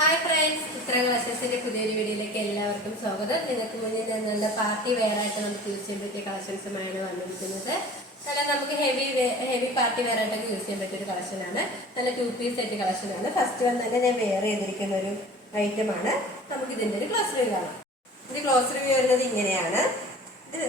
Hi friends, ചിത്ര കളക്ഷൻസിന്റെ പുതിയൊരു വീഡിയോയിലേക്ക് എല്ലാവർക്കും സ്വാഗതം. നിങ്ങൾക്ക് മുന്നിൽ നല്ല പാർട്ടി വെയർ ആയിട്ട് നമുക്ക് യൂസ് ചെയ്യാൻ പറ്റിയ കളക്ഷൻസുമായാണ് വന്നിരിക്കുന്നത്. നല്ല നമുക്ക് ഹെവി പാർട്ടി വെയർ ആയിട്ടൊക്കെ യൂസ് ചെയ്യാൻ പറ്റിയ ഒരു കളക്ഷനാണ്. നല്ല 2 പീസ് സെറ്റ് കളക്ഷനാണ്. ഫസ്റ്റ് വന്ന് തന്നെ ഞാൻ വെയർ ചെയ്തിരിക്കുന്ന ഒരു ഐറ്റമാണ്. നമുക്ക് ഇതിന്റെ ഒരു ക്ലോസ് റിവ്യൂ കാണാം. ഇത് ക്ലോസ് റിവ്യൂ വരുന്നത് ഇങ്ങനെയാണ്. ഇത്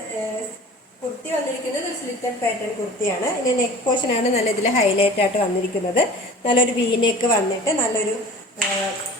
കുർത്തി വന്നിരിക്കുന്നത് ഒരു സ്ലിറ്റഡ് പാറ്റേൺ കുർത്തിയാണ്. ഇതിന്റെ നെക്ക് പോർഷൻ ആണ് നല്ല ഇതിൽ ഹൈലൈറ്റ് ആയിട്ട് വന്നിരിക്കുന്നത്. നല്ലൊരു വി നെക്ക് വന്നിട്ട് നല്ലൊരു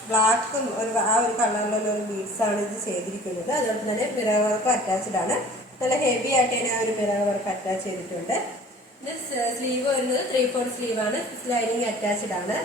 ബ്ലാക്കും ആ ഒരു കളറിലുള്ള ഒരു ബീഡ്സ് ആണ് ഇത് ചെയ്തിരിക്കുന്നത്. അതുപോലെ തന്നെ മിറർ വർക്ക് അറ്റാച്ച്ഡ് ആണ്. നല്ല ഹെവി ആയിട്ട് തന്നെ ആ ഒരു മിറർ വർക്ക് അറ്റാച്ച് ചെയ്തിട്ടുണ്ട്. ഇത് സ്ലീവ് വരുന്നത് 3/4 സ്ലീവ് ആണ്. ലൈനിങ് അറ്റാച്ച്ഡ് ആണ്.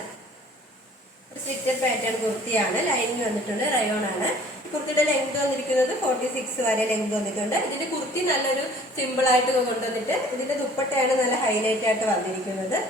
ഒരു സ്ലിറ്റഡ് പാറ്റേൺ കുർത്തിയാണ്. ലൈനിങ് വന്നിട്ടുണ്ട്. റയോൺ ആണ്. കുർത്തിയുടെ ലെങ്ത് വന്നിരിക്കുന്നത് 46 വരെ ലെങ്ത് വന്നിട്ടുണ്ട്. ഇതിന്റെ കുർത്തി നല്ലൊരു സിമ്പിൾ ആയിട്ട് കൊണ്ടുവന്നിട്ട് ഇതിന്റെ ദുപ്പട്ടയാണ് നല്ല ഹൈലൈറ്റ് ആയിട്ട് വന്നിരിക്കുന്നത്.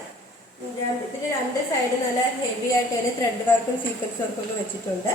ഇതിന്റെ രണ്ട് സൈഡ് നല്ല ഹെവി ആയിട്ട് തന്നെ ത്രെഡ് വർക്കും സീക്വൻസ് വർക്കും ഒക്കെ വെച്ചിട്ടുണ്ട്.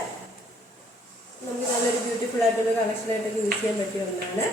നമുക്ക് നല്ലൊരു ബ്യൂട്ടിഫുൾ ആയിട്ടുള്ള കളക്ഷൻ ആയിട്ട് യൂസ് ചെയ്യാൻ പറ്റിയ ഒന്നാണ്.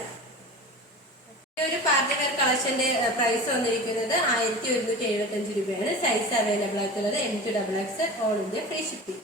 ഈ ഒരു പാർട്ടി വെയർ കളക്ഷന്റെ പ്രൈസ് വന്നിരിക്കുന്നത് 1175 രൂപയാണ്. സൈസ് അവൈലബിൾ ആയിട്ടുള്ളത് M2XX all India free shipping.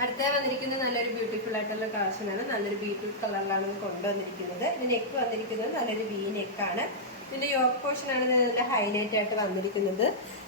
അടുത്ത വന്നിരിക്കുന്നത് നല്ലൊരു ബ്യൂട്ടിഫുൾ ആയിട്ടുള്ള കളക്ഷനാണ്. നല്ലൊരു ബ്യൂട്ടിഫുൾ കളറിലാണ് കൊണ്ടുവന്നിരിക്കുന്നത്. ഇത് നെക്ക് വന്നിരിക്കുന്നത് നല്ലൊരു വി നെക്കാണ്. ഇതിന്റെ യോക്ക് പോർഷൻ ആണ് നല്ല ഹൈലൈറ്റ് ആയിട്ട് വന്നിരിക്കുന്നത്.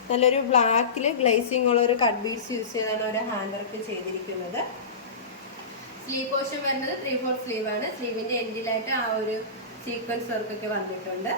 നല്ലൊരു ബ്ലാക്കിൽ ഗ്ലേസിംഗ് ഉള്ള ഒരു കട്ട് ബീഡ്സ് യൂസ് ചെയ്താണ് ഒരു ഹാൻഡ് വർക്ക് ചെയ്തിരിക്കുന്നത്. സ്ലീവ് പോർഷൻ വരുന്നത് 3/4 സ്ലീവ് ആണ്. സ്ലീവിന്റെ എൻഡിലായിട്ട് ആ ഒരു സീക്വൻസ് വർക്ക് ഒക്കെ വന്നിട്ടുണ്ട്.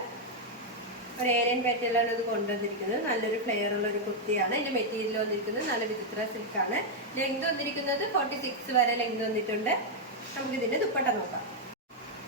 ഒരു ഏരിയൻ പാറ്റേണിലാണ് ഇത് കൊണ്ടുവന്നിരിക്കുന്നത്. നല്ലൊരു ഫ്ലെയർ ഉള്ള ഒരു കുർത്തിയാണ്. ഇതിന്റെ മെറ്റീരിയൽ വന്നിരിക്കുന്നത് നല്ല വിചിത്ര സിൽക്കാണ്. ലെങ്ത് വന്നിരിക്കുന്നത് 46 വരെ ലെങ്ത് വന്നിട്ടുണ്ട്. നമുക്ക് ഇതിന്റെ ദുപ്പട്ട നോക്കാം.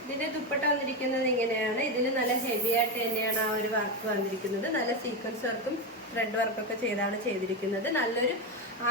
ഇതിന്റെ ദുപ്പട്ട വന്നിരിക്കുന്നത് ഇങ്ങനെയാണ്. ഇതിൽ നല്ല ഹെവി ആയിട്ട് തന്നെയാണ് ആ ഒരു വർക്ക് വന്നിരിക്കുന്നത്. നല്ല സീക്വൻസ് വർക്കും ത്രെഡ് വർക്കൊക്കെ ചെയ്താണ് ചെയ്തിരിക്കുന്നത്. നല്ലൊരു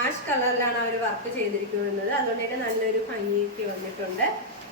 ആഷ് കളറിലാണ് ആ ഒരു വർക്ക് ചെയ്തിരിക്കുന്നത്. അതുകൊണ്ട് തന്നെ നല്ലൊരു ഭംഗിയൊക്കെ വന്നിട്ടുണ്ട്.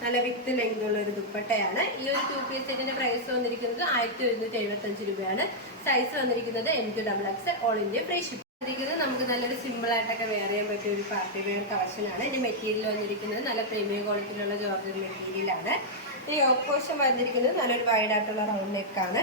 നല്ല വിത്ത് ലെങ്ത് ഉള്ള ഒരു ദുപ്പട്ടയാണ്. ഈ ഒരു 2 പീസ് സെറ്റിന്റെ പ്രൈസ് വന്നിരിക്കുന്നത് 1175 രൂപയാണ്. സൈസ് വന്നിരിക്കുന്നത് M2XX all India free shipping. നമുക്ക് നല്ലൊരു സിമ്പിൾ ആയിട്ടൊക്കെ വെയർ ചെയ്യാൻ പറ്റിയ ഒരു പാർട്ടി വെയർ കളക്ഷൻ ആണ്. ഇതിന്റെ മെറ്റീരിയൽ വന്നിരിക്കുന്നത് നല്ല പ്രീമിയം ക്വാളിറ്റിയിലുള്ള ജോർജറ്റ് മെറ്റീരിയലാണ്. ഈ യോക്ക് പോർഷൻ വന്നിരിക്കുന്നത് നല്ലൊരു വൈഡ് ആയിട്ടുള്ള റൗണ്ട് നെക്കാണ്.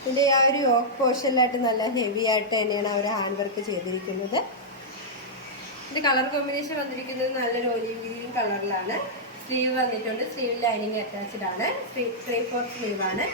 ഇതിന്റെ ആ ഒരു യോക്ക് പോർഷനിലായിട്ട് നല്ല ഹെവി ആയിട്ട് തന്നെയാണ് ആ ഒരു ഹാൻഡ് വർക്ക് ചെയ്തിരിക്കുന്നത്. ഇതിന്റെ കളർ കോമ്പിനേഷൻ വന്നിരിക്കുന്നത് നല്ലൊരു ഒലിവ് ഗ്രീൻ കളറിലാണ്. സ്ലീവ് വന്നിട്ടുണ്ട്. സ്ലീവ് ലൈനിങ് അറ്റാച്ച്ഡ് ആണ്. 3/4 സ്ലീവ് ആണ്.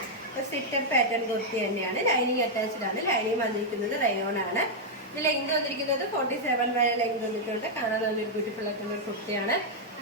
സ്ലിറ്റഡ് പാറ്റേൺ കുർത്തി തന്നെയാണ്. ലൈനിങ് അറ്റാച്ച്ഡ് ആണ്. ലൈനിങ് വന്നിരിക്കുന്നത് റയോൺ ആണ്. ഇത് ലെങ്ത് വന്നിരിക്കുന്നത് 47 വരെ ലെങ്ത് വന്നിട്ടുണ്ട്. കാണാൻ നല്ലൊരു ബ്യൂട്ടിഫുൾ ആയിട്ടുള്ള ഒരു കുർത്തിയാണ്.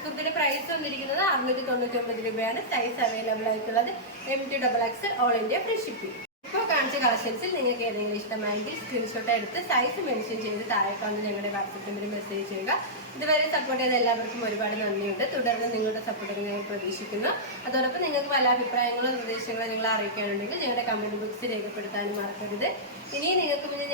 കുർത്തിയുടെ പ്രൈസ് വന്നിരിക്കുന്നത് 699 രൂപയാണ്. സൈസ് അവൈലബിൾ ആയിട്ടുള്ളത് M2XX all India free shipping. ഇപ്പോൾ കാണിച്ച കളക്ഷൻസിൽ നിങ്ങൾക്ക് ഏതെങ്കിലും ഇഷ്ടമായെങ്കിൽ സ്ക്രീൻഷോട്ട് എടുത്ത് സൈസ് മെൻഷൻ ചെയ്ത് താഴെ വന്ന് ഞങ്ങളുടെ വാട്സപ്പ് നമ്പറിൽ മെസ്സേജ് ചെയ്യുക. ഇതുവരെ സപ്പോർട്ട് ചെയ്ത എല്ലാവർക്കും ഒരുപാട് നന്ദിയുണ്ട്. തുടർന്ന് നിങ്ങളുടെ സപ്പോർട്ട് ഞങ്ങൾ പ്രതീക്ഷിക്കുന്നു. അതോടൊപ്പം നിങ്ങൾക്ക് പല അഭിപ്രായങ്ങളോ നിർദ്ദേശങ്ങളോ നിങ്ങൾ അറിയിക്കാനുണ്ടെങ്കിൽ ഞങ്ങളുടെ കമന്റ് ബോക്സിൽ രേഖപ്പെടുത്താനും മറക്കരുത്. ഇനി നിങ്ങൾക്ക് മുന്നിൽ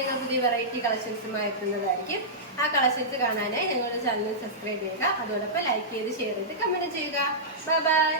ഞങ്ങൾ പുതിയ വെറൈറ്റി കളക്ഷൻസുമായി എത്തുന്നതായിരിക്കും. ആ കളക്ഷൻസ് കാണാനായി ഞങ്ങളുടെ ചാനൽ സബ്സ്ക്രൈബ് ചെയ്യുക. അതോടൊപ്പം ലൈക്ക് ചെയ്ത് ഷെയർ ചെയ്ത് കമന്റ് ചെയ്യുക. Bye bye.